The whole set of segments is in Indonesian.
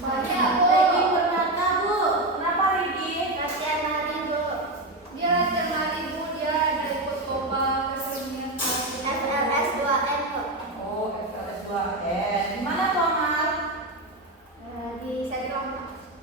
Soalnya Regi Purnata, Bu. kenapa Regi? Latihan nari, Bu. Dia latihan nari Bu, dia ada ikut lomba kesenian FLS 2N, Bu. Oh, FLS 2N. Di mana tuh Amal? Di Serang.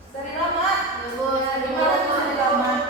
Seri Lamat. Ya, Bu. Di mana tuh Seri Lamat?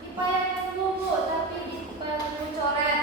Di Payakumbuh, Bu, tapi di Payakumbuh coret.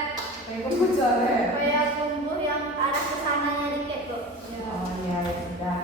Kayak kebucoran. Payakumbuh yang arah ke sananya dikit, Bu. Oh iya, ya sudah.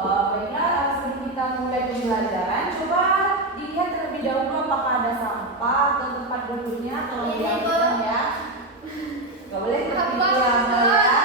Baiklah, sebelum kita mulai pembelajaran, coba dilihat terlebih dahulu apakah ada sampah atau tempat duduknya. Tolong Ini, diambilkan Bu. ya. Gak boleh seperti Sampah, itu ya, Amal Pak. ya.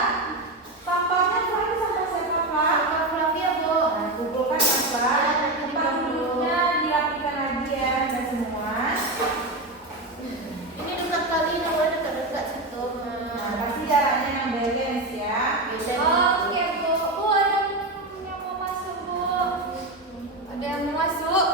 Sampahnya selalu sampah siapa, Pak? Sampah Flavia, Bu. Nah, kumpulkan ya, Pak. Ya, nanti Tempat dikumpul. duduknya dirapikan lagi ya, dan semua. Ini dekat kali, ini boleh dekat-dekat situ, Nah, Ma. kasih jaraknya yang balance ya. Oke, Bu. Bu, ada yang mau masuk, Bu. Ada yang mau masuk?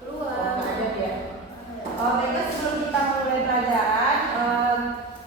Keluar. Oh, nggak ada ya. Baiklah, sebelum kita mulai pelajaran,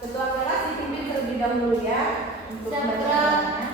ketua kelas dipimpin terlebih dahulu ya untuk Siap, pembelajarannya.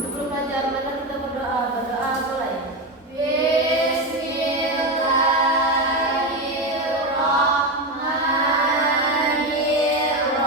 Sebelum belajar, mari kita berdoa. Berdoa mulai.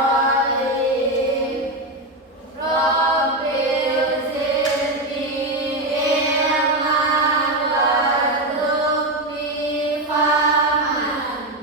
Bismillahirrahmanirrahim. Rabbil zidni ilman warzuqni fahman.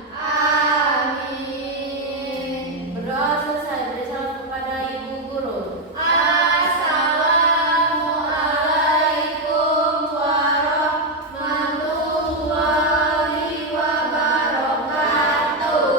Amin. Berdoa selesai, beri salam kepada ibu guru. Assalamualaikum warahmatullahi wabarakatuh.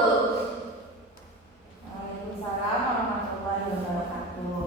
Waalaikumsalam warahmatullahi wabarakatuh.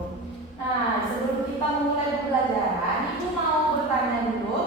Nah, sebelum kita mulai pembelajaran, Ibu mau bertanya dulu.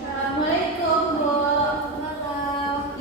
Assalamualaikum, Bu.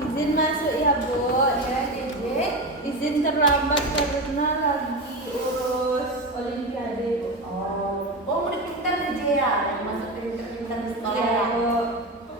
Izin masuk ya Bu, ya Dede. Izin terlambat karena lagi urus Olimpiade Bu. Oh, Oh, mau dipintar aja ya, yang masuk pintar-pintar di sekolah iya ya. Bu.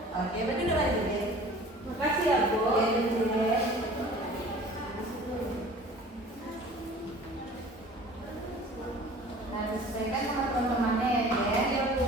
Oke, berarti udah lagi deh. Makasih ya Bu. Oke, Dede. Nah, disesuaikan sama teman-temannya ya, Dede. Ya Bu.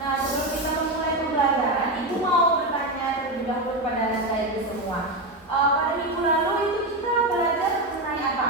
Nah, sebelum kita memulai pembelajaran, Ibu mau bertanya terlebih dahulu kepada saya itu semua. Pada minggu lalu itu kita belajar mengenai apa?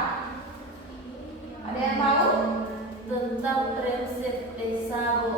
Ada yang tahu? Tentang prinsip desa, Bu.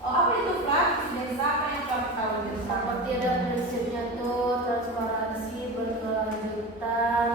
Oh, apa itu Flak? Desa apa yang Flak tahu desa? Seperti ada prinsipnya tuh transparansi, berkelanjutan,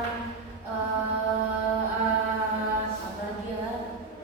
apa lagi ya?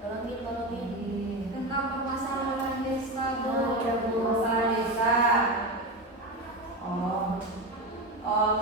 Kalau ini. Tentang permasalahan desa, Bu. Oh, iya, Bu. Masalah desa.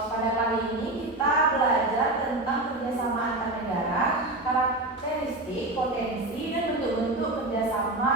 Pada kali ini kita belajar tentang kerjasama antar negara, karakteristik, potensi, dan bentuk-bentuk kerjasama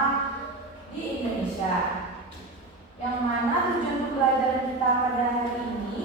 di Indonesia. Yang mana tujuan pembelajaran kita pada hari ini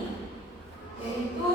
yaitu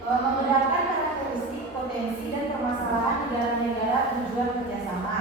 membedakan karakteristik, potensi, dan permasalahan negara-negara tujuan kerjasama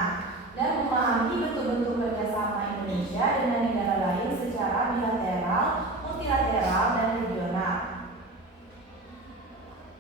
dan memahami bentuk-bentuk kerjasama Indonesia dengan negara lain secara bilateral, multilateral, dan regional.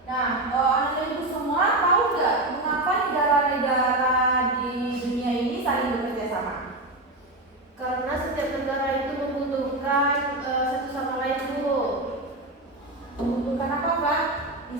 Nah, anak ibu semua tahu nggak mengapa negara-negara di dunia ini saling bekerja sama? Karena setiap negara itu membutuhkan satu sama lain, Bu. Membutuhkan apa, Pak?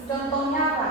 Contohnya apa?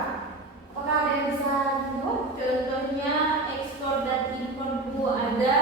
Apakah ada yang bisa jawab? Contohnya ekspor dan impor Bu, ada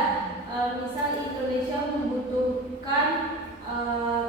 misal Indonesia membutuhkan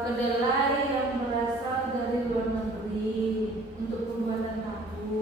kedelai yang berasal dari luar negeri untuk pembuatan tahu.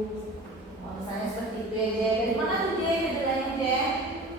Misalnya seperti itu ya, Je. Dari mana tuh, Je? Kedelainya, Je?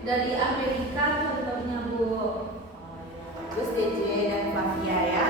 Dari Amerika contohnya Bu. Bagus deh, Je dan Flavia ya.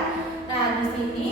Nah, di sini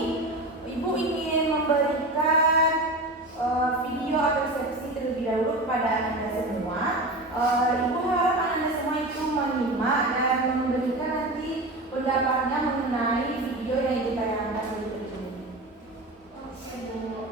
Ibu ingin memberikan video atau sesi terlebih dahulu kepada Anda semua. Ibu harap Anda semua itu menyimak dan memberikan nanti pendapatnya mengenai video yang Ibu tayangkan berikut ini. Oke, Bu.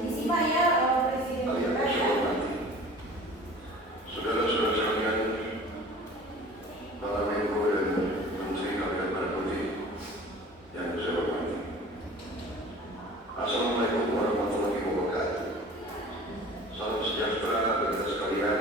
Disimak ya, Presiden kita ya. Saudara-saudara sekalian, Bapak Menko dan Menteri Kabinet Barpuji yang saya hormati. Assalamualaikum warahmatullahi wabarakatuh. Salam sejahtera bagi kita sekalian.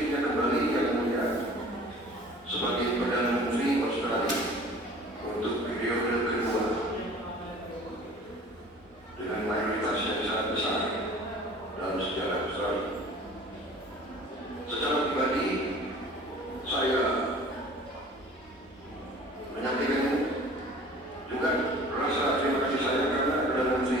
menunjukkan rasa terima kasih saya karena Perdana Menteri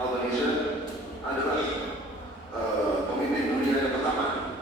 Albanese adalah pemimpin dunia yang pertama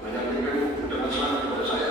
menyampaikan ucapan selamat kepada saya.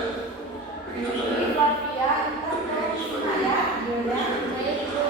Begitu saya Jadi Flavia, kita terpilih mau sebagai saya, Yoda. Saya ikut.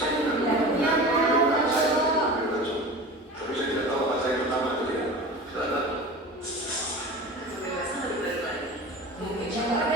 saya tidak menyampaikan saya sebagai langsung. Tapi saya tidak tahu apa saya pertama itu ya. Silakan. Yang pertama,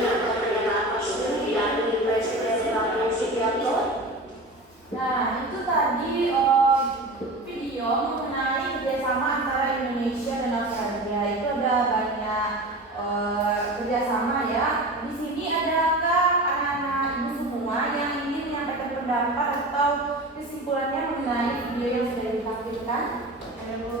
ditampilkan? Ayo Bu.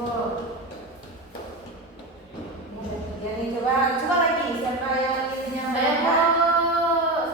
Ya nih, coba lagi. Siapa yang inginnya Saya Bu. menambah?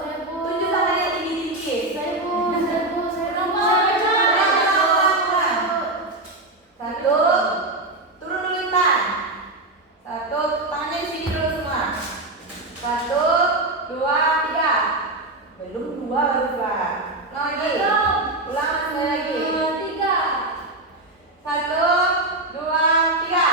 Saya Bu. Tunjuk tangannya tinggi-tinggi. Saya Bu. Saya Bu. Saya Bu. Satu, turun dulu Intan. Satu, tangannya di sini dulu semua. Satu, dua, tiga. Belum dua baru Pak. Lagi. Ulang sekali lagi. 3. Satu, dua, tiga.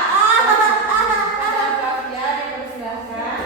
Kata Flavia, dipersilahkan.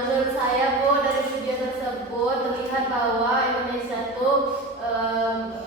Menurut saya Bu, dari video tersebut terlihat bahwa Indonesia tuh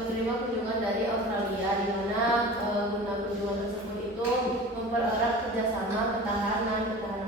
menerima kunjungan dari Australia, di mana guna kunjungan tersebut itu mempererat kerjasama ketahanan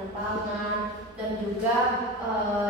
pangan, dan juga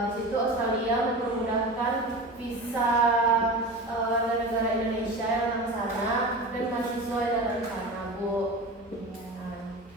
di situ Australia mempermudahkan visa negara Indonesia yang datang ke sana dan mahasiswa yang datang ke sana Bu.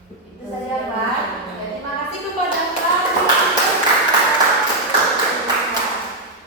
Itu saja Pak. Terima kasih kepada Flavia.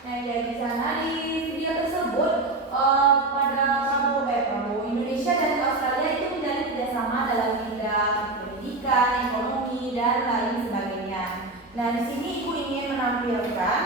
Nah, ya di sana di video tersebut pada Prabowo Indonesia dan Australia itu menjalin kerjasama dalam bidang pendidikan, ekonomi dan lain sebagainya. Nah, di sini Ibu ingin menampilkan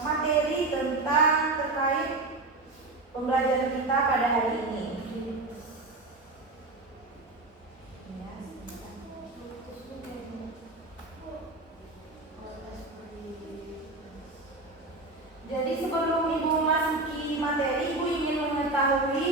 materi tentang terkait pembelajaran kita pada hari ini. Ya, jadi sebelum Ibu memasuki materi, Ibu ingin mengetahui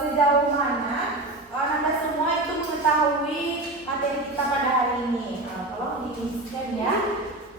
sejauh mana Anda semua itu mengetahui materi kita pada hari ini. Tolong di-scan ya.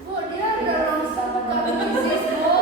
Bu, dia udah langsung buka bisnis, Bu.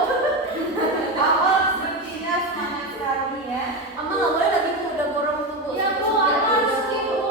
Awal sepertinya semangat sekali ya. Ama nggak boleh lagi Bu, udah borong tuh Bu. Ya, Bu, aku harus skip, Bu.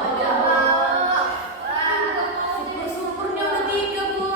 Ada Pak. Super-supernya udah 3 Bu.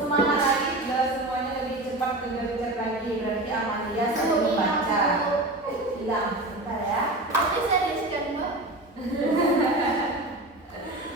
Semangat lagi, biar semuanya lebih cepat kejar lagi. Berarti Amalia sudah membaca. Hilang, sebentar ya. Nanti saya di-scan Mbak.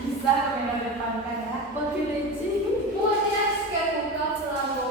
Bisa mengedepankan ya. Bagi Leci. Bu, dia scan buka selalu.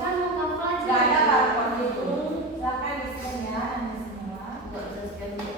Kan mau kapan? Gak ada barcode itu. Silakan di-scan ya, Anda semua. Nggak bisa scan Bu.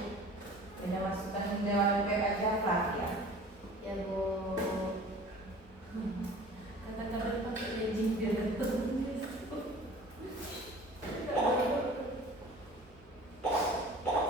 Beda masukkan dewan web aja Flavia. Ya Bu. Kata-kata pakai legend biar ketemu.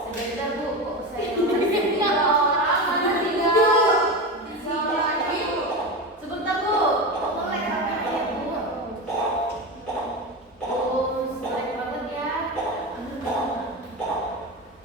Sebentar Bu, kok saya Ya orang mana tinggal? Siapa lagi? Sebentar Bu. Melek HP-nya Bu. Melek banget ya.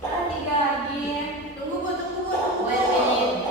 Ada 3 lagi. Tunggu Bu. Wait a minute.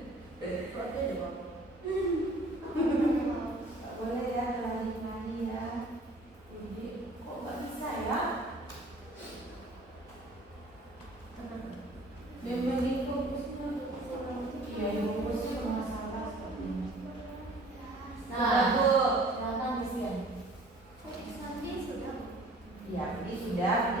Iya, jadi sudah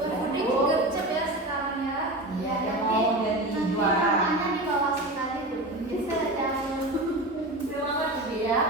Budi gercep ya sekarang ya. Iya, yang mau jadi juara. Namanya di bawah sekali tuh. Bisa jangan. Terima kasih ya.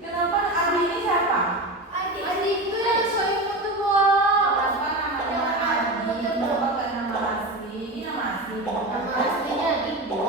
Kenapa Adi ini siapa? Adi itu yang soal foto bo. Kenapa nama Adi? Kenapa gak nama asli? Ini nama asli. Nama aslinya Ibu.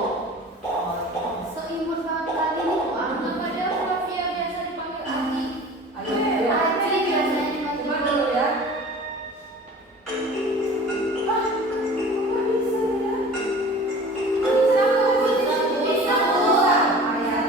Seimut banget Adi nih. Nama dia Flavia biasa dipanggil Adi. Ayo, Adi biasanya dipanggil. coba dulu ya. Ah, kok bisa ya? Bisa bu, Bisa, Bu. Ayah,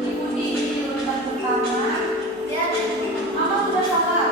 Ibu di urutan pertama. Ya, Mama sudah sabar.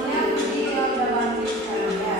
Saya Budi yang udah bangkit sekarang ya.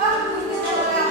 Ah, ini saya yang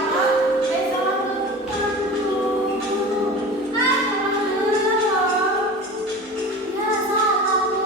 ya salah Bu.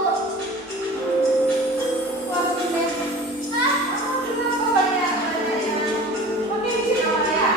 Wah, kenapa banyak yang pakai izin sama saya?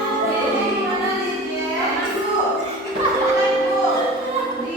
Ya, Dede gimana Dede? Masuk. Hai Bu. Di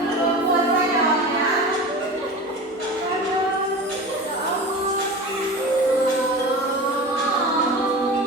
belum selesai dong ya.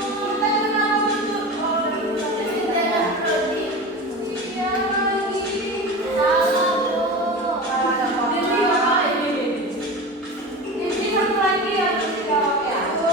Kita kenal dulu. Oh, udah selesai. Iya lagi. Salah Bu. Salah ada apa-apa. Dede satu lagi yang harus dijawab ya. Bu.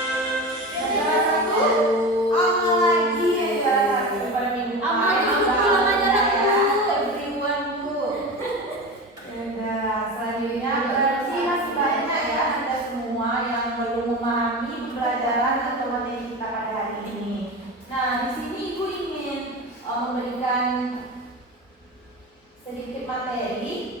sedikit materi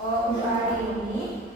untuk hari ini.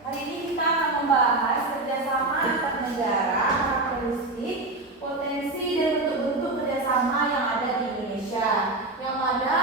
Hari ini kita akan membahas kerjasama antar negara, karakteristik, potensi dan bentuk-bentuk kerjasama yang ada di Indonesia. Yang mana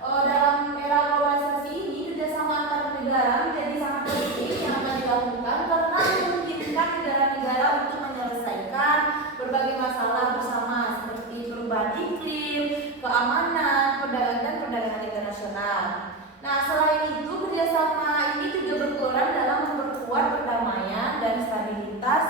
dalam era globalisasi ini kerjasama antar negara menjadi sangat penting yang akan dilakukan karena memungkinkan negara-negara untuk menyelesaikan berbagai masalah bersama seperti perubahan iklim, keamanan, perdagangan internasional. Nah, selain itu kerjasama ini juga berperan dalam memperkuat perdamaian dan stabilitas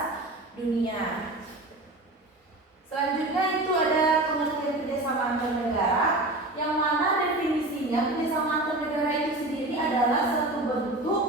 dunia. Selanjutnya itu ada pengertian kerjasama antar negara, yang mana definisinya kerjasama antar negara itu sendiri adalah satu bentuk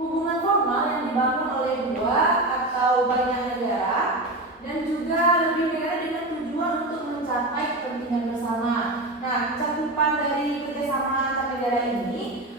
hubungan formal yang dibangun oleh dua atau banyak negara dan juga lebih negara dengan tujuan untuk mencapai kepentingan bersama. Nah, cakupan dari kerjasama antar negara ini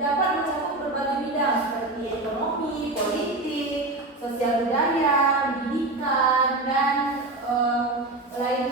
dapat mencakup berbagai bidang seperti ekonomi, politik, sosial budaya, pendidikan, dan lain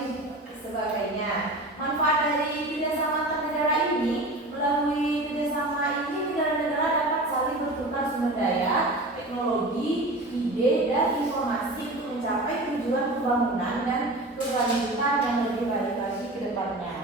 sebagainya. Manfaat dari kerjasama antar negara ini, melalui kerjasama ini negara-negara dapat saling bertukar sumber daya, teknologi, ide, dan informasi untuk mencapai tujuan pembangunan dan keberlanjutan yang lebih baik lagi ke depannya.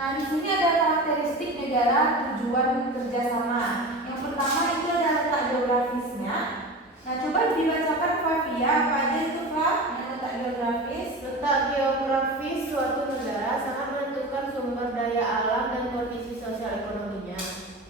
Nah, di sini ada karakteristik negara tujuan kerjasama. Yang pertama itu ada letak geografisnya. Nah, coba dibacakan Flavia, apa aja itu Flav? Yang letak geografis. Letak geografis suatu negara sangat menentukan sumber daya alam dan kondisi sosial ekonominya.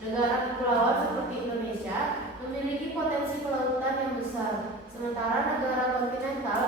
Negara kepulauan seperti Indonesia memiliki potensi kelautan yang besar, sementara negara kontinental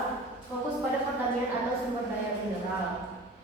fokus pada pertanian atau sumber daya mineral.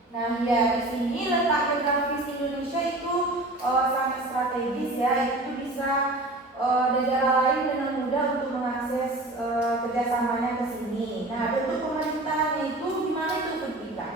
Nah, ya di sini letak geografis Indonesia itu sangat strategis ya. Itu bisa negara lain dengan mudah untuk mengakses kerjasamanya ke sini. Nah, bentuk pemerintahannya itu gimana itu Fedrika?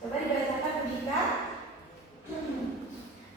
Coba dibacakan Fedrika.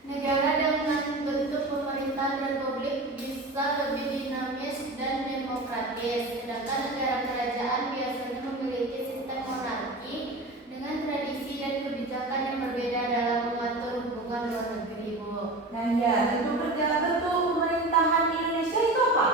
Negara dengan bentuk pemerintahan republik bisa lebih dinamis dan demokratis, sedangkan negara kerajaan biasanya memiliki sistem monarki dengan tradisi dan kebijakan yang berbeda dalam mengatur hubungan luar negeri, Bu. Nah, ya bentuk pemerintahan Indonesia itu apa?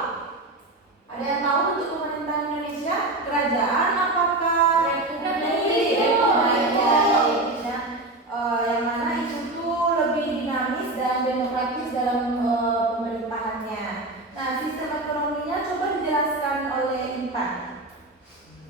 Ada yang tahu bentuk pemerintahan Indonesia? Kerajaan apakah republik? Yang mana itu tuh lebih dinamis dan demokratis dalam pemerintahannya. Nah, sistem ekonominya coba dijelaskan oleh Intan.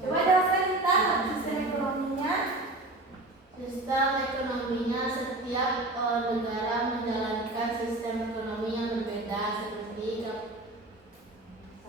Coba jelaskan Intan sistem ekonominya. Sistem ekonominya setiap negara menjalankan sistem ekonomi yang berbeda seperti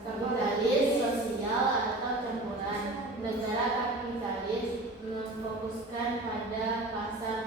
kapitalis, sosial atau campuran. Negara kapitalis memfokuskan pada pasar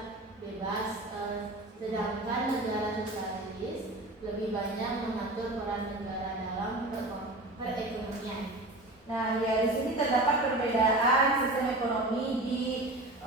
bebas, sedangkan negara sosialis lebih banyak mengatur peran negara dalam perekonomian. Nah, ya di sini terdapat perbedaan sistem ekonomi di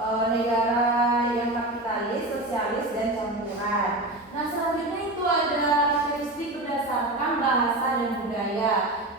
negara yang kapitalis, sosialis, dan campuran. Nah, selanjutnya itu ada karakteristik berdasarkan bahasa dan budaya.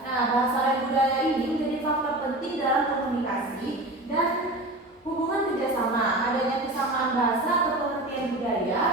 Nah, bahasa dan budaya ini menjadi faktor penting dalam komunikasi dan hubungan kerjasama. Adanya kesamaan bahasa atau pengertian budaya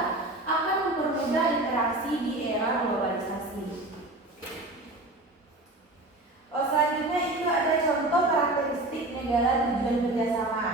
akan mempermudah interaksi di era globalisasi. Selanjutnya itu ada contoh karakteristik negara tujuan kerjasama.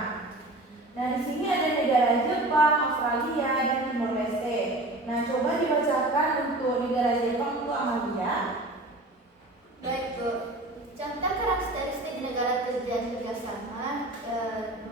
Nah, di sini ada negara Jepang, Australia, dan Timor Leste. Nah, coba dibacakan untuk negara Jepang itu Amalia. Baik, Bu. Contoh karakteristik negara tujuan kerjasama,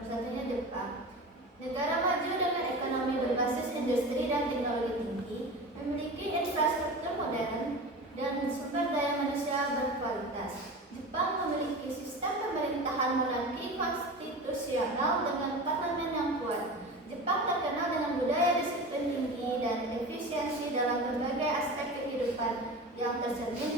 satunya Jepang. Negara maju dengan ekonomi berbasis industri dan teknologi tinggi, memiliki infrastruktur modern dan sumber daya manusia berkualitas. Jepang memiliki sistem pemerintahan monarki konstitusional dengan parlemen yang kuat. Jepang terkenal dengan budaya disiplin tinggi dan efisiensi dalam berbagai aspek kehidupan yang tercermin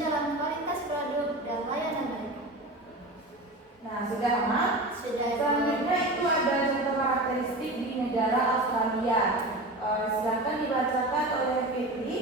dalam kualitas produk dan layanan mereka. Nah, sudah aman? Sudah. Selanjutnya itu ada contoh karakteristik di negara Australia. Silakan dibacakan oleh Fitri.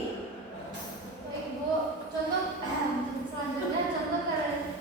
Baik, Bu. Contoh selanjutnya contoh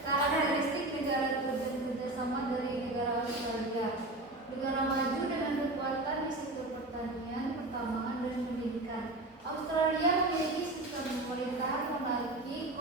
karakteristik negara tujuan kerjasama dari negara Australia. Negara maju dengan kekuatan di sektor pertanian, pertambangan, dan pendidikan. Australia memiliki sistem pemerintahan monarki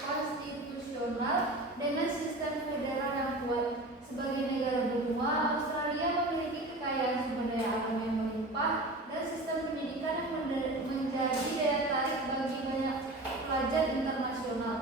konstitusional dengan sistem federal yang kuat. Sebagai negara benua, Australia memiliki kekayaan sumber daya alam yang melimpah dan sistem pendidikan yang menjadi daya tarik bagi banyak pelajar internasional.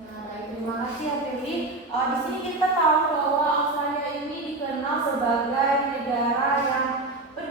Nah, terima kasih ya Fitri. Di sini kita tahu bahwa Australia ini dikenal sebagai negara yang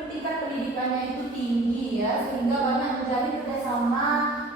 tingkat pendidikannya itu tinggi ya, sehingga banyak terjadi kerjasama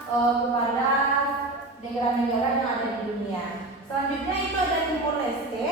kepada negara-negara yang ada di dunia. Selanjutnya itu ada Timor Leste.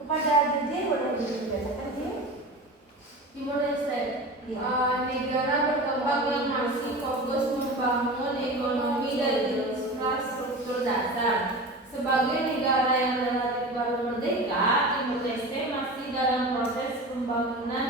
Kepada JJ boleh dibacakan JJ? Timor Leste, negara berkembang yang masih fokus membangun ekonomi dan infrastruktur dasar. Sebagai negara yang relatif baru merdeka, Timor Leste masih dalam proses pembangunan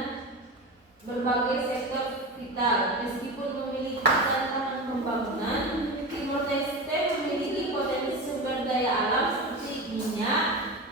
berbagai sektor vital. Meskipun memiliki tantangan pembangunan, Timor Leste memiliki potensi sumber daya alam seperti minyak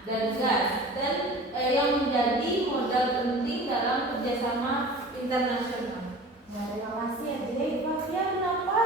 dan gas, dan yang menjadi modal penting dalam kerjasama internasional. Nah, terima kasih ya JJ. Flavia kenapa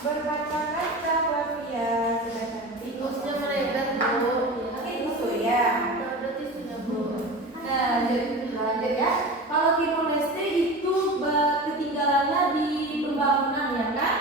berkata-kata Flavia? Sudah cantik. Sudah melebar, Bu. Oke, itu ya. Berarti sudah, Bu. Nah, lanjut ya. Kalau Timor Leste itu ketinggalannya di pembangunan ya kan?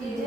JJ.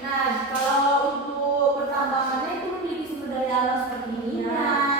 Nah, kalau untuk pertambangannya itu memiliki sumber daya alam seperti minyak,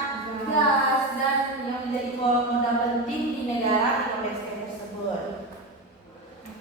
gas, dan yang menjadi modal penting di negara Timor Leste tersebut.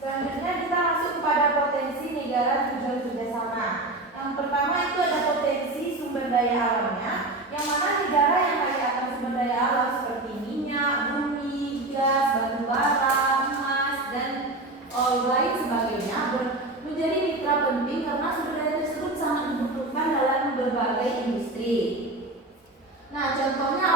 Selanjutnya kita masuk kepada potensi negara tujuan kerjasama. Yang pertama itu ada potensi sumber daya alamnya, yang mana negara yang kaya akan sumber daya alam seperti minyak, bumi, gas,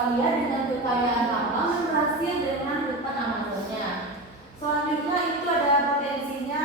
Australia dengan kekayaan alam dan berhasil dengan hutan Amazonnya. Selanjutnya itu ada potensinya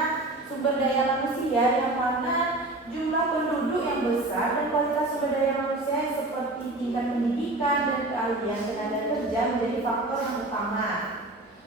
sumber daya manusia yang mana jumlah penduduk yang besar dan kualitas sumber daya manusia seperti tingkat pendidikan dan keahlian tenaga kerja menjadi faktor yang utama.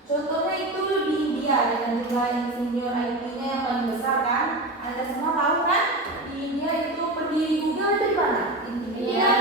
Contohnya itu di India dengan jumlah insinyur IT-nya yang paling besar kan? Anda semua tahu kan? Di India itu pendiri Google itu di mana? India.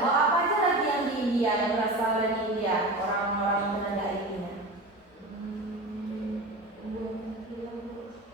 Oh, apa aja lagi yang di India yang berasal dari India? Orang-orang tenaga IT-nya.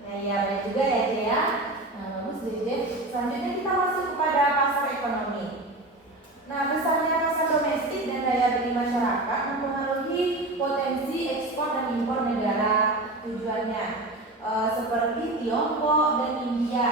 Nah, iya banyak juga ya, J ya. Nah, bagus deh, J. Selanjutnya kita masuk kepada pasar ekonomi. Nah, besarnya pasar domestik dan daya beli masyarakat mempengaruhi potensi ekspor dan impor negara tujuannya, seperti Tiongkok dan India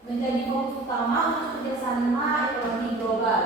menjadi fokus utama untuk kerjasama ekonomi global.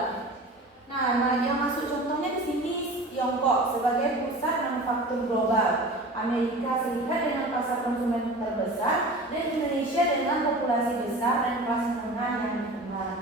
Nah, yang masuk contohnya di sini Tiongkok sebagai pusat manufaktur global, Amerika Serikat dengan pasar konsumen terbesar, dan Indonesia dengan populasi besar dan kelas menengah yang berkembang.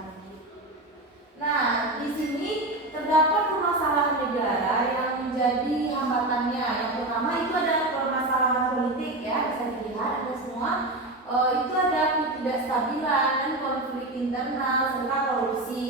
Nah, di sini terdapat permasalahan negara yang menjadi hambatannya. Yang pertama itu ada permasalahan politik ya, bisa dilihat ada semua. Itu ada ketidakstabilan dan konflik internal serta korupsi.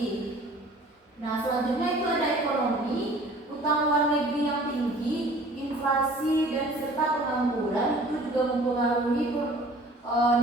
Nah, selanjutnya itu ada ekonomi, utang luar negeri yang tinggi, inflasi dan serta pengangguran itu juga mempengaruhi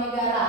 negara.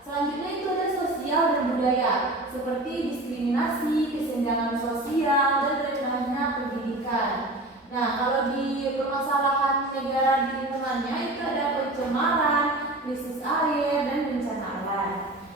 Selanjutnya itu ada sosial dan budaya seperti diskriminasi, kesenjangan sosial dan rendahnya pendidikan. Nah, kalau di permasalahan negara di lingkungannya itu ada pencemaran, krisis air dan bencana alam.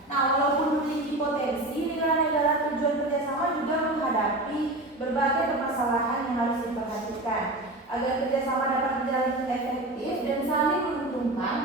Nah, walaupun memiliki potensi, negara-negara tujuan kerjasama juga menghadapi berbagai permasalahan yang harus diperhatikan agar kerjasama dapat berjalan efektif dan saling menguntungkan.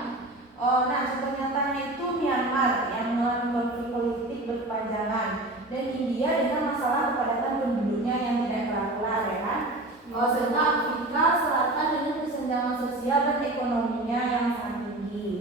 Nah, contoh nyatanya itu Myanmar yang mengalami konflik politik berkepanjangan dan India dengan masalah kepadatan penduduknya yang tidak kelar ya kan? Serta Afrika Selatan dengan kesenjangan sosial dan ekonominya yang sangat tinggi.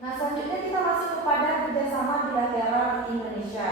Nah, selanjutnya kita masuk kepada kerjasama bilateral Indonesia.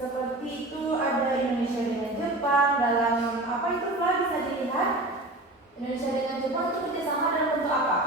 Seperti itu ada Indonesia dengan Jepang dalam apa itu Fla bisa dilihat? Indonesia dengan Jepang itu kerjasama dalam bentuk apa?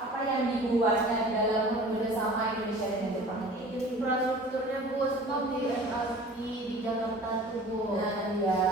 Apa yang dibuatnya dalam kerjasama Indonesia dengan Jepang ini? Infrastrukturnya Bu, seperti MRT di Jakarta tuh Bu. Nah, ya.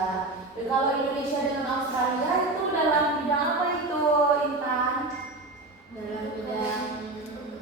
Dan kalau Indonesia dengan Australia itu dalam bidang apa itu, Intan? Dalam bidang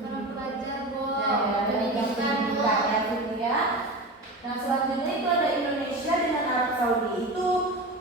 Para pelajar, Bu. Nah, pendidikan, Bu. ya, gitu ya. Nah, selanjutnya itu ada Indonesia dengan Arab Saudi. Itu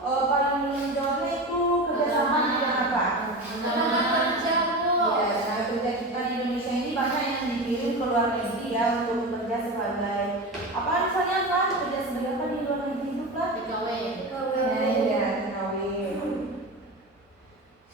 paling menonjolnya itu kerjasama di bidang apa? Tenaga kerja Bu. Ya, tenaga kerja kita di Indonesia ini banyak yang dikirim ke luar negeri ya untuk bekerja sebagai apa misalnya kan bekerja sebagai apa di luar negeri itu kan? TKW. Nah, ya, TKW.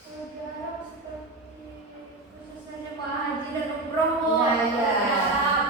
Saudara seperti khususnya jemaah haji dan umroh, Bu. Nah, ya.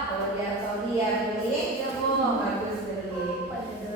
Kalau di Arab Saudi ya, Billy. Ya Bu. Bagus, Billy.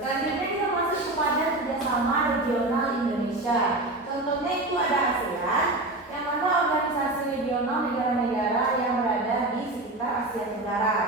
Selanjutnya kita masuk kepada kerjasama regional Indonesia. Contohnya itu ada ASEAN, yang mana organisasi regional negara-negara yang berada di sekitar Asia Tenggara.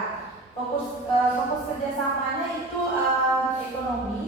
Fokus kerjasamanya itu ekonomi,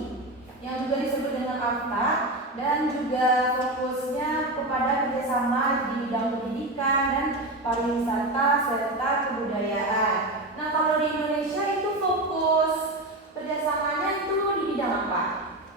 yang juga disebut dengan AFTA, dan juga fokusnya kepada kerjasama di bidang pendidikan dan pariwisata serta kebudayaan. Nah, kalau di Indonesia itu fokus kerjasamanya itu di bidang apa?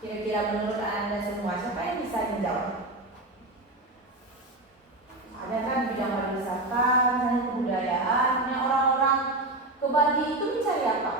Kira-kira menurut Anda semua, siapa yang bisa menjawab? Ada kan bidang pariwisata, misalnya kebudayaan. Nah, orang-orang ke Bali itu mencari apa?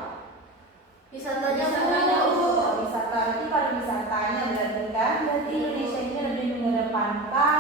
Wisatanya Bu. Bu. Wisata, berarti pariwisatanya berarti kan. Berarti Indonesia ini lebih mengedepankan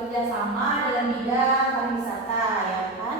kerjasama dalam bidang pariwisata ya kan.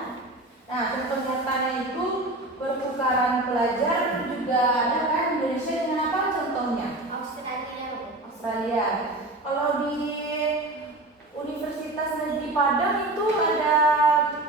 Nah, contoh nyatanya itu pertukaran pelajar juga ada kan Indonesia dengan apa contohnya? Australia, Bu. Australia. Kalau di Universitas Negeri Padang itu ada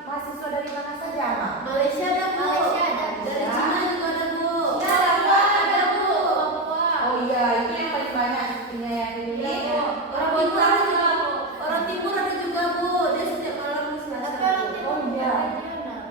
mahasiswa dari mana saja, Mak? Malaysia ada Bu. Malaysia ada. Dari Cina juga ada Bu. Cina ada, Bu. Ada Bu. Papua. Oh iya, itu yang paling banyak sepertinya yang ini. Iya, Bu. Orang timur ada juga Bu. Orang timur ada juga Bu. Dia setiap malam ke Tapi Selasa. orang Bu. timur Oh, iya. regional.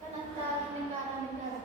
Kan antar negara-negara.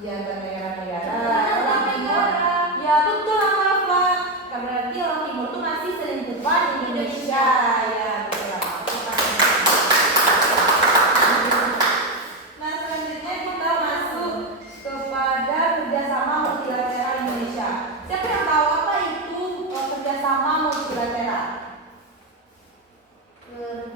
Iya, ke negara-negara. Sebenarnya Orang timur. negara. Ya betul,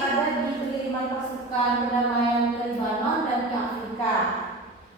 ada di pengiriman pasukan perdamaian ke Lebanon dan ke Afrika.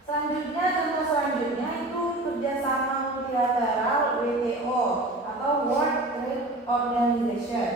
Selanjutnya, contoh selanjutnya itu kerjasama multilateral WTO atau World Trade Organization,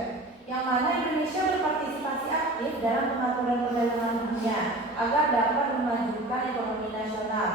yang mana Indonesia berpartisipasi aktif dalam pengaturan perdagangan dunia agar dapat memajukan ekonomi nasional.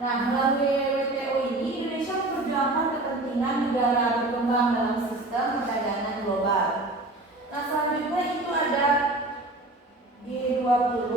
Nah, melalui WTO ini Indonesia memperjuangkan kepentingan negara berkembang dalam sistem perdagangan global. Nah, selanjutnya itu ada G20.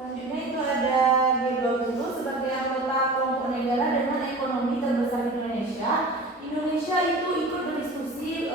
Selanjutnya itu ada G20 sebagai anggota kelompok negara dengan ekonomi terbesar di Indonesia. Indonesia itu ikut berdiskusi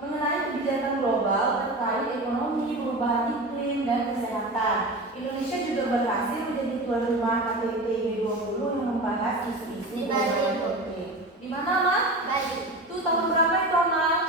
mengenai kebijakan global terkait ekonomi, perubahan iklim, dan kesehatan. Indonesia juga berhasil menjadi tuan rumah KTT G20 yang membahas isu-isu Di Bali. global topik. Di mana, Mas? Bali. Itu tahun berapa itu, Mas?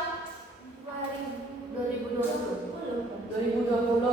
2020.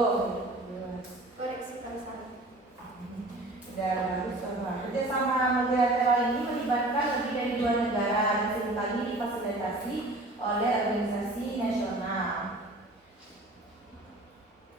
Koreksi kalau salah. Kerjasama multilateral ini melibatkan lebih dari 2 negara dan seringkali difasilitasi oleh organisasi nasional.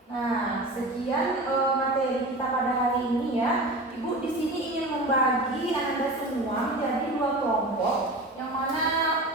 Nah, sekian materi kita pada hari ini ya. Ibu di sini ingin membagi Anda semua menjadi 2 kelompok, yang mana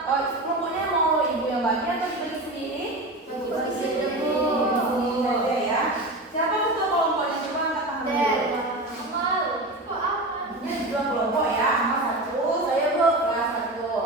kelompoknya mau ibu yang bagi atau dibagi sendiri? Ibu bagi sendiri. Di sini saja ya. Siapa ketua kelompoknya? Coba angkat tangan dulu. Amal. Kok apa? Ini 2 kelompok ya, Mas 1, saya Bu kelas 1.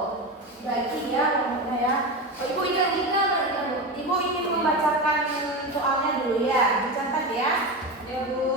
Bagi ya kelompoknya ya. Oh, Ibu Ibu ingin membacakan soalnya dulu ya, dicatat ya. Ya Bu.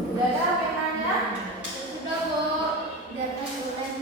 Sudah ada penanya? Sudah, Bu. Datang bulan.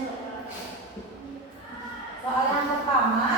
Soal yang pertama,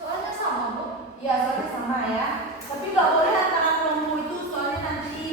Soalnya sama, Bu. ya soalnya sama ya. Tapi nggak boleh antara kelompok itu, soalnya nanti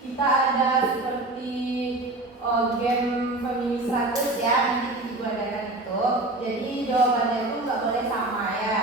kita ada seperti game Family 100 ya, nanti ibu adakan itu. Jadi jawabannya itu nggak boleh sama ya.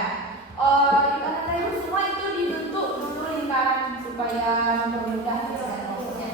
Karena ibu semua itu dibentuk dulu lingkaran supaya mempermudah kelompoknya.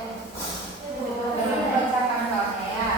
Dalam membacakan soalnya ya.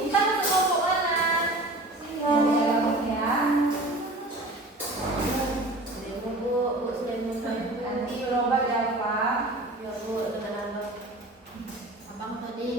Intan ke kelompok mana? Ya, ya. Nanti berobat ya Pak. Ya Bu, dengan abang tadi.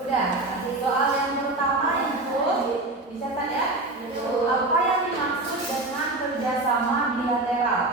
Udah, nanti soal yang pertama itu dicatat ya. Apa yang dimaksud dengan kerjasama bilateral?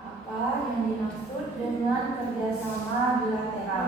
Apa yang dimaksud dengan kerjasama bilateral?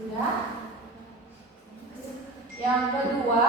Sudah? Yang kedua,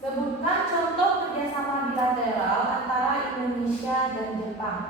sebutkan contoh kerjasama bilateral antara Indonesia dan Jepang.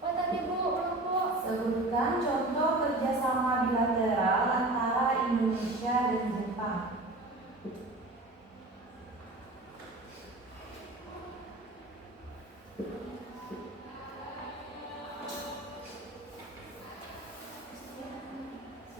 Apa tadi, Bu? Kelompok. Sebutkan contoh kerjasama bilateral antara Indonesia dan Jepang.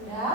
Sudah?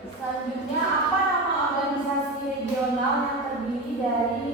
Selanjutnya, apa nama organisasi regional yang terdiri dari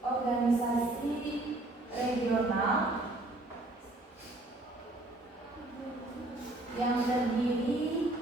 organisasi regional yang terdiri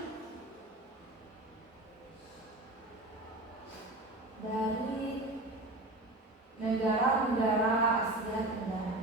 dari negara-negara Asia Tenggara?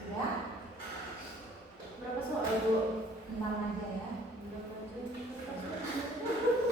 Sudah? Berapa soal Bu? 6 aja ya. Berapa aja?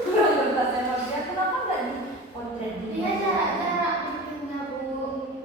Kurang kertas yang bagian, kenapa nggak di potret dulu? Iya, jarak bikinnya, Bu.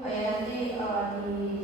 Oh ya, nanti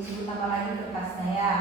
ditambah lagi kertasnya ya.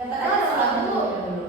Catat aja Oh, soal Bu. dulu.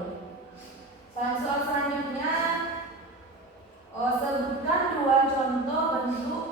Soal selanjutnya, sebutkan 2 contoh bentuk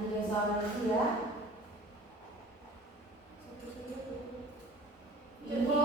3 soal lagi ya. Ibu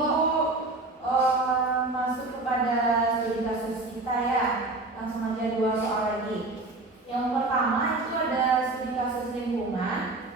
masuk kepada studi kasus kita ya. Langsung aja 2 soal lagi. Yang pertama itu ada studi kasus lingkungan.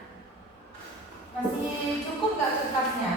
Masih cukup gak kertasnya?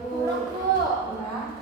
Kurang kok. Kurang.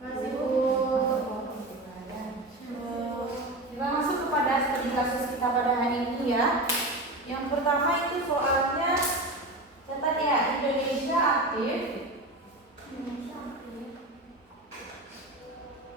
Masih Bu. Kita masuk kepada studi kasus kita pada hari ini ya. Yang pertama itu soalnya catat ya, Indonesia aktif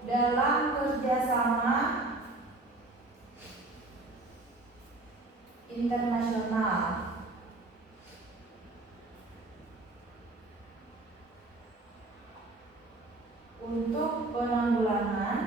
dalam kerjasama internasional untuk penanggulangan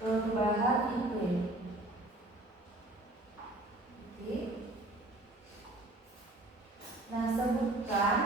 perubahan iklim. Oke. Nah, sebutkan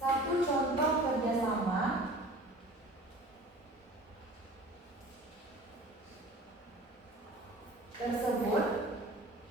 satu contoh kerjasama tersebut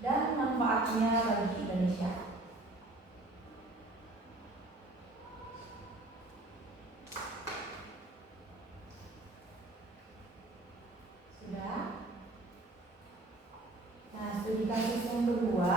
dan manfaatnya bagi Indonesia. Sudah? Nah, studi kasus yang kedua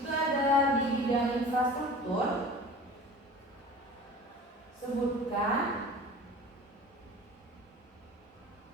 itu ada di bidang infrastruktur. Sebutkan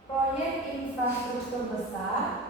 proyek infrastruktur besar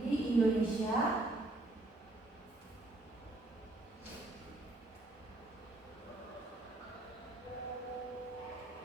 di Indonesia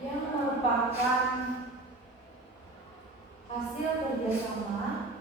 yang merupakan hasil kerjasama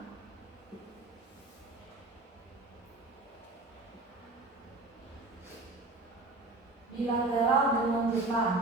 bilateral dengan Jepang.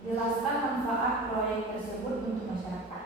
Jelaskan manfaat proyek tersebut untuk masyarakat.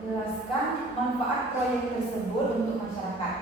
Jelaskan manfaat proyek tersebut untuk masyarakat.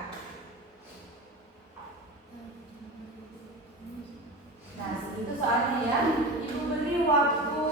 Nah, segitu soalnya ya. Ibu beri waktu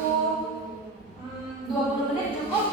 20 menit cukup?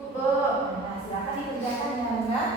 Cukup. Nah, silakan dikerjakan ya, enggak?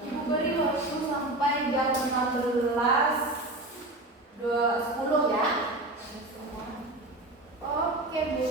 Ibu beri waktu sampai jam 16.10 ya. Oke Bu.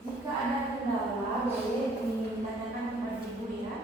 Jika ada kendala boleh ditanyakan kepada ibu ya.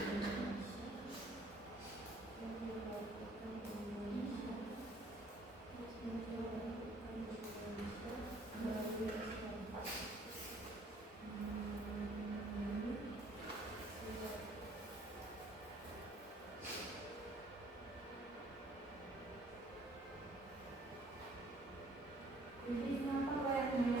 Jadi kenapa layarnya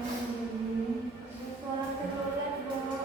ini? Suara telolet kok.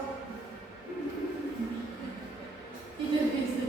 Tidak bisa.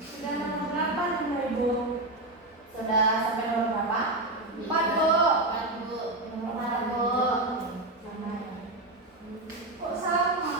Sudah nomor berapa nih Ibu? Sudah sampai nomor berapa? 4 Bu. Nomor Mana, 4 Bu? Sama ya. Kok sama?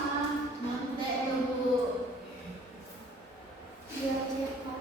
Mantek lo Bu. Biar cepat.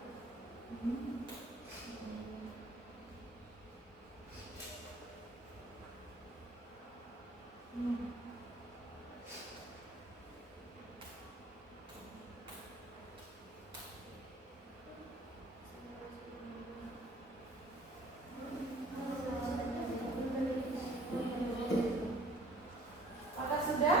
Apakah sudah?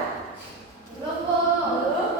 Belum, Bu. Belum.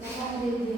Sekarang Dede.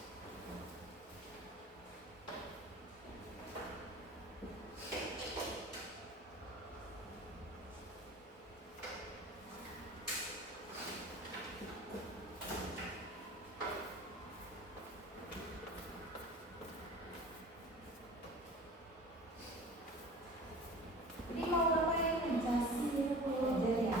Jadi mau ngapain meditasi belajar ya?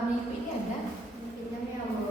Minggu ini ada? Pinjamnya Bu.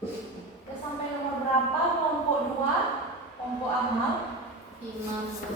Udah sampai nomor berapa? Kelompok 2, kelompok amal, 5 Bu.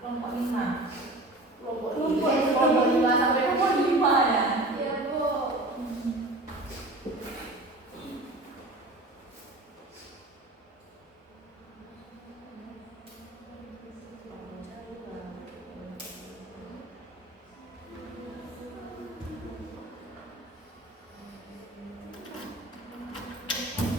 kelompok 5. Kelompok Kelompok lima. kelompok 5 sampai kelompok 5 ya. Iya, Bu.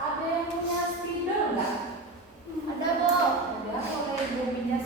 Ada yang punya spidol enggak? Ada Bu. Ada, boleh Ibu pinjam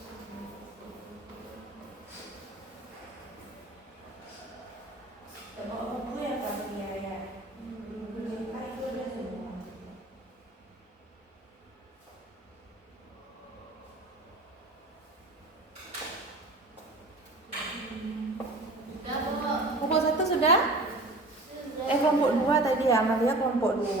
kelompok 2 tadi ya, Amalia kelompok 2,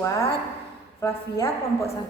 Flavia kelompok 1.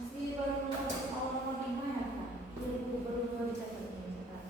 Masih baru nomor 5 ya Pak? Iya, baru dicatat ini Pak.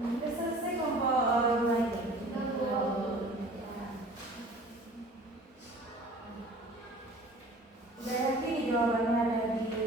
Udah selesai kelompok lima ini. Udah yakin jawabannya ada di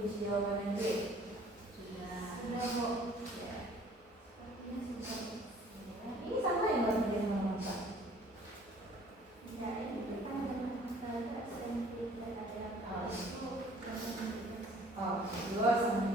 uji jawaban itu? Sudah kok. Ya. Ini sama yang baru dia sama Pak. Oh, dua sama.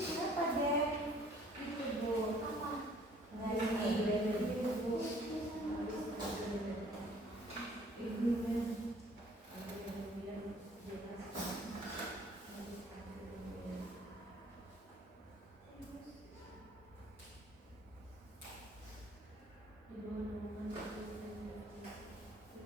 Siapa deh? Itu Bu. Nah ini Bu.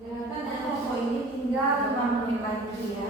Gerakan dan kelompok ini tinggal 5 menit lagi ya.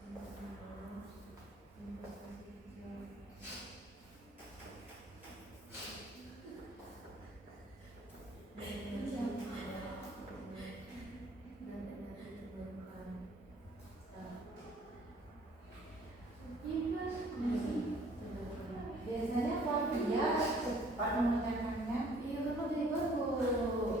Biasanya Flavia cepat mengerjakannya. Iya, kan dari baru kelompok saya Bu.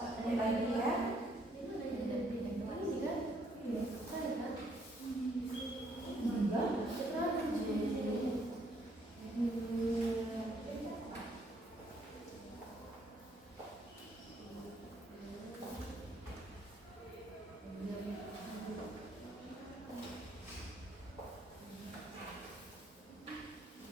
Ada lagi ya.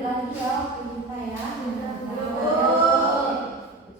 Lagi ya waktu kita ya.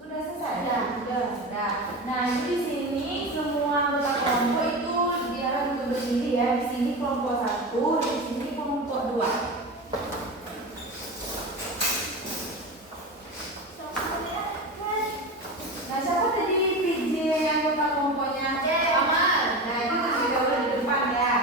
Sudah selesai? Sudah. Nah, di sini semua anggota kelompok itu diarahkan untuk berdiri ya. Di sini kelompok 1, di sini kelompok 2. Nah, siapa tadi PJ anggota kelompoknya? Aman. Nah, itu lebih dahulu di depan ya.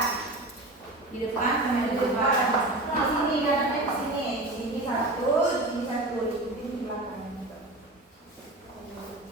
Di depan sama di depan. Di sini kan, di sini. Satu, di belakang.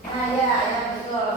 Nah ya betul.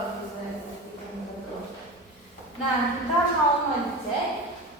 Nah kita mau ngecek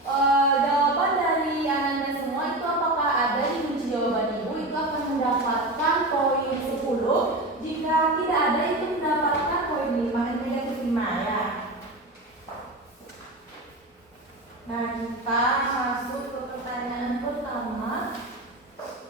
jawaban dari anak-anak semua itu apakah ada di kunci jawaban ibu itu akan mendapatkan poin 10. Jika tidak ada itu mendapatkan poin 5 itu 5 ya. Nah kita masuk ke pertanyaan pertama.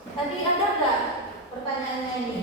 Tadi ada nggak pertanyaannya ini?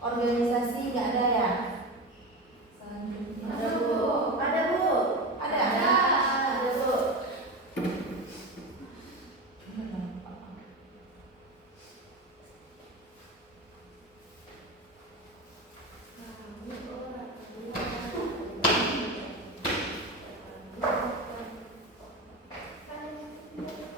Organisasi nggak ada ya? Ada Bu. Ada Bu. Ada. Ada Bu.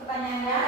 Pertanyaannya,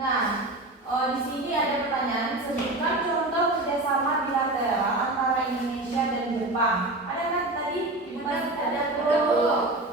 nah, di sini ada pertanyaan. Sebutkan contoh kerjasama bilateral antara Indonesia dan Jepang. Ada kan tadi? Ada.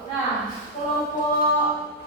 Nah, kelompok.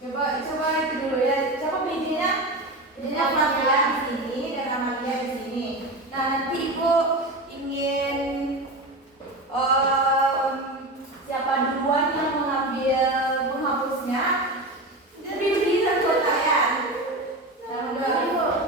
Coba itu dulu ya. Coba BJ-nya Flavia di sini dan Amalia di sini. Nah, nanti Ibu ingin siapa duluan yang mengambil penghapusnya? Jadi berdiri satu kotak ya.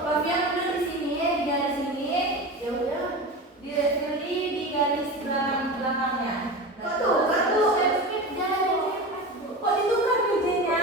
Flavia duduk di sini, di garis sini. Ya udah. Di garis belakangnya. Kok ditukar BJ-nya?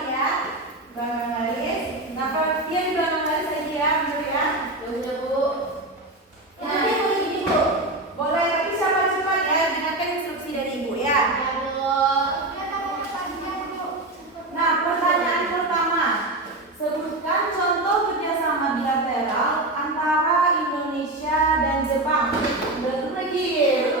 Sebutkan contoh kerjasama bilateral antara Indonesia dan Jepang. Belum lagi ya. 1,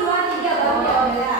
2, 3 baru ya.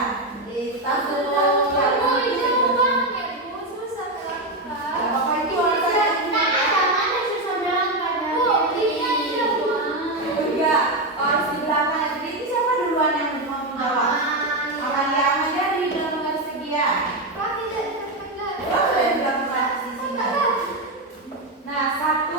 Harus di belakang. Jadi siapa duluan yang mau menjawab? Amalia di dalam garis segi ya. Nah, 1,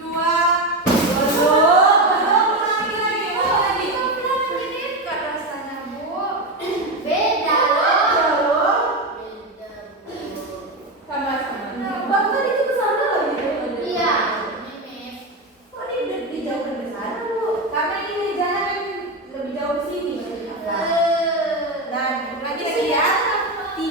2,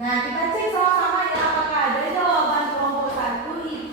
Nah, kita cek sama-sama ya apakah ada jawaban kelompok 1 itu.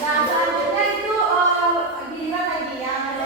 Nah, selanjutnya itu giliran lagi yang ada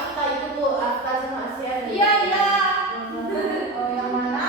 AFTA itu Bu, AFTA sama ASEAN. Iya. Oh, yang mana?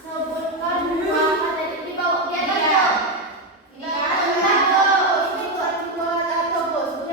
Sebutkan dua kata di bawah di atas Iya. Bu. Iya. Ini buat atau Bu? Ini,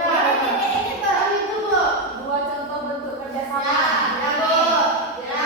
Bu. Itu Bu. Dua contoh bentuk kerjasama. Ya Bu. Ya.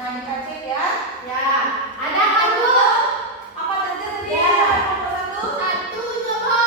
Nah, dikacip ya. Ya. Ada kan Bu? Apa tadi? Ya. Nomor satu. Satu coba.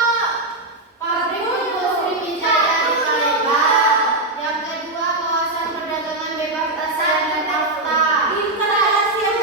Pabrik industri Wijaya di Palembang. Yang kedua kawasan perdagangan bebas ASEAN dan AFTA. Bukan ada siap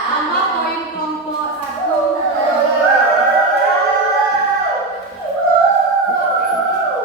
sama poin kelompok satu.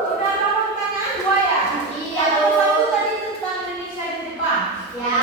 Udah kamu pertanyaan dua ya? Iya, Yang Bu. satu tadi tentang Indonesia dan Jepang. Ya.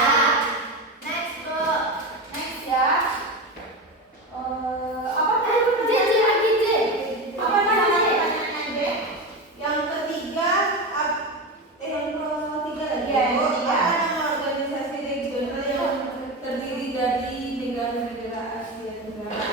Next Bu. Next ya. Apa tadi J lagi J. Apa namanya pertanyaannya J? Yang ketiga, yang ketiga lagi ya, yang ketiga. Apa nama organisasi regional yang terdiri dari negara-negara Asia Tenggara?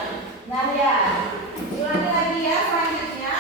Nah ya, ulangi lagi ya selanjutnya.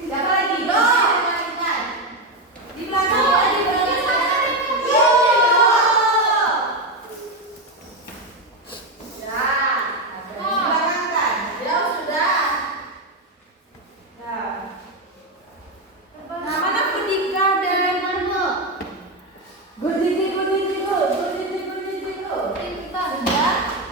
Siapa lagi? Go! Di belakang ya, di belakang. Go! Ya, di belakang kan? Ya sudah. Nah, mana Pendika dan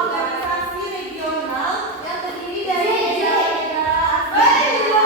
organisasi regional yang terdiri dari negara-negara Asia.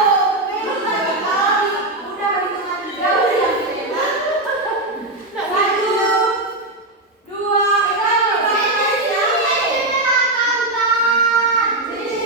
Udah hitungan tiga udah ya. Satu, dua,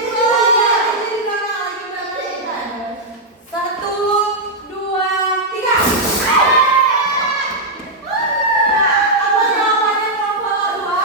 satu, dua, tiga. Apa jawabannya kelompok dua?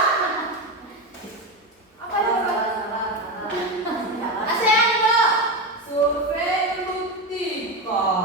Apa jawabannya? ASEAN Bu. Survei membuktikan.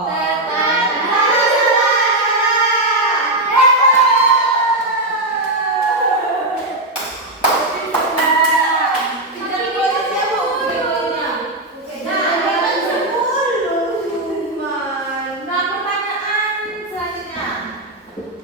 Nah, pertanyaan selanjutnya.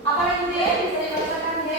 Apa lagi J? Bisa dibacakan J?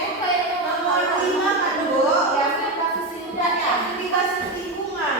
Nomor 5 kan Bu? Ya, aktivitas lingkungan. Aktivitas lingkungan.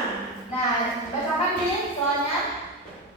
Nah, bacakan J soalnya.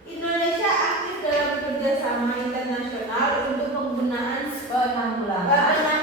Indonesia aktif dalam bekerja sama internasional untuk penggunaan penanggulangan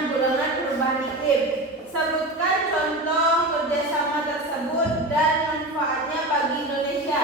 perubahan iklim. Sebutkan contoh kerjasama tersebut dan manfaatnya bagi Indonesia.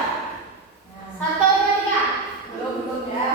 Satu dua tiga. Belum ya.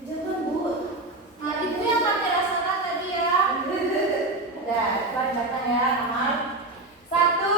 Jangan Bu. Nah, itu yang kami rasakan tadi ya. Ada, bacakan ya, Amal. Satu,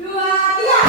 dua, tiga.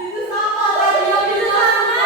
Itu sama tadi. Itu sama.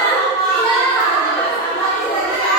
Sama ini tadi ya.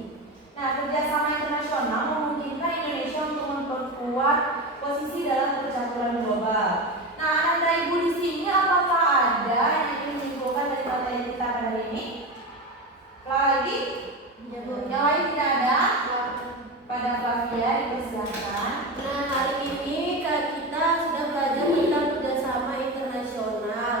dipersilakan. Nah, hari ini kita sudah belajar tentang kerjasama internasional.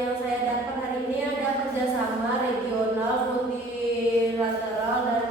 Yang saya dapat hari ini ada kerjasama regional, multilateral, dan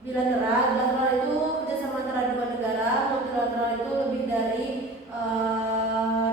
bilateral. Bilateral itu kerjasama antara dua negara, multilateral itu lebih dari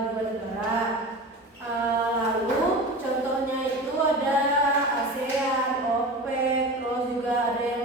dua negara. Lalu contohnya itu ada ASEAN, OPEC, terus juga ada yang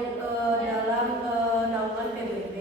dalam naungan PBB.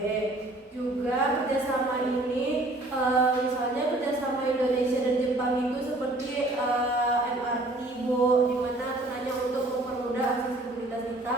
Juga kerjasama ini misalnya kerjasama Indonesia dan Jepang itu seperti MRT Bu, di mana gunanya untuk mempermudah aksesibilitas kita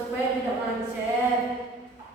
supaya tidak macet.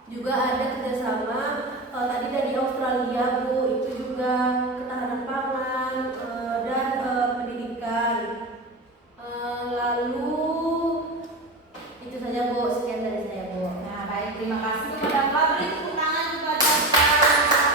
Juga ada kerjasama tadi dari Australia Bu, itu juga ketahanan pangan dan pendidikan. Lalu itu saja Bu, sekian dari saya Bu. Nah, baik, terima kasih kepada Pak. Beri tepuk tangan kepada Pak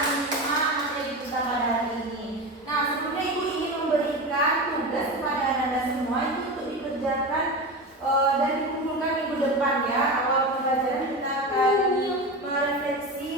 semua materi kita pada hari ini. Nah, sebelumnya Ibu ingin memberikan tugas kepada Anda semua itu untuk dikerjakan dan dikumpulkan minggu depan ya. Awal pembelajaran kita akan merefleksi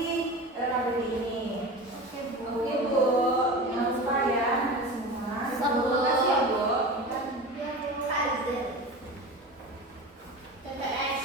rambut ini. Oke Bu, jangan lupa ya Anda semua. Terima kasih ya Bu.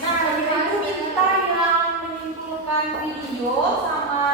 Nah, dari itu minta yang menyimpulkan video sama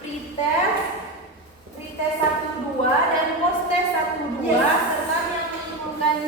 pretest 1-2 dan post test 1-2 serta yang menyimpulkan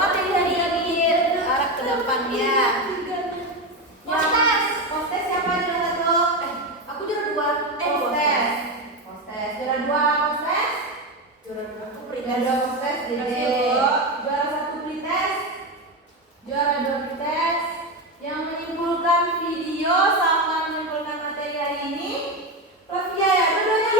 materi dari arah ke depannya.